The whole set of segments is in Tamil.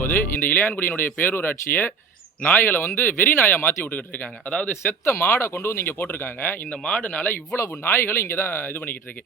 போது இந்த இளையான்குடியினுடைய பேரூராட்சியை நாய்களை வந்து வெறி நாயா மாற்றி விட்டுக்கிட்டு இருக்காங்க. அதாவது செத்த மாடை கொண்டு வந்து இங்கே போட்டிருக்காங்க. இந்த மாடுனால இவ்வளவு நாய்களும் இங்கே தான் இது பண்ணிக்கிட்டு இருக்கு.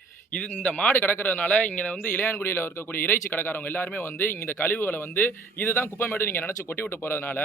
இந்த மாடு கிடக்கிறதுனால இங்கே வந்து இளையான்குடியில் இருக்கக்கூடிய இறைச்சி கடைக்காரவங்க எல்லாருமே வந்து இந்த கழிவுகளை வந்து இதுதான் குப்பைமேடு நீங்கள் நினச்சி கொட்டி விட்டு போகிறதுனால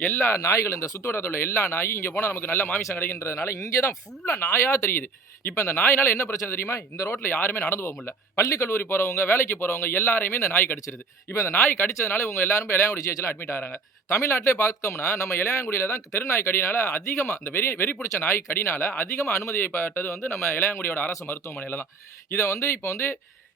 எல்லா நாய்கள் இந்த சுத்தோட்டத்தில் உள்ள எல்லா நாயும் இங்கே போனால் நமக்கு நல்ல மாமிசம் கிடைக்கின்றதுனால இங்கே தான் ஃபுல்லாக நாயாக தெரியுது. இப்போ இந்த நாயினால என்ன பிரச்சனை தெரியுமா? இந்த ரோட்டில் யாருமே நடந்து போக முடியல. பள்ளி கல்லூரி போகிறவங்க, வேலைக்கு போகிறவங்க எல்லாரையுமே இந்த நாய் கடிச்சிருது. இப்போ இந்த நாய் கடிச்சதுனால இவங்க எல்லாரும் இளையான்குடி ஜிஹெச்ல அட்மிட் ஆகுறாங்க. தமிழ்நாட்டிலே பார்த்தோம்னா, நம்ம இளையான்குடியில தான் தெருநாய் கடினால அதிகமா இந்த வெறி பிடிச்ச நாய் கடினால அதிகமா அனுமதிக்கப்பட்டது வந்து நம்ம இளையான்குடியோட அரசு மருத்துவமனையில தான். இத வந்து இப்போ வந்து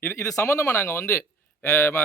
இது சம்மந்தமா நாங்க வந்து அ ம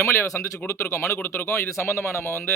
எம்எல்ஏவ சந்திச்சு குடுத்துருக்கோம். மனு குடுத்துருக்கோம். இது சம்மந்தமா நம்ம வந்து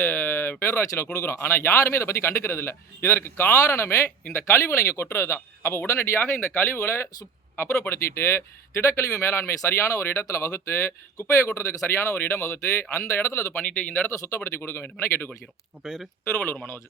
பேரூராட்சியில குடுக்குறோம். ஆனா யாருமே இத பத்தி கண்டுக்கிறது இல்ல. இதற்கு காரணமே இந்த கழிவுகள இங்க கொட்டுறது தான். அப்ப உடனடியாக இந்த கழிவுகள அப்புறப்படுத்திட்டு, திடக்கழிவு மேலாண்மை சரியான ஒரு இடத்துல வகுத்து, குப்பைய கொட்டுறதுக்கு சரியான ஒரு இடம் வகுத்து, அந்த இடத்துல அத பண்ணிட்டு, இந்த இடத்த சுத்தப்படுத்தி குடுக்க வேண்டும் என கேட்டுக்கொள்கிறோம். உங்க பேரு? திருவள்ளூர் மனோஜ்.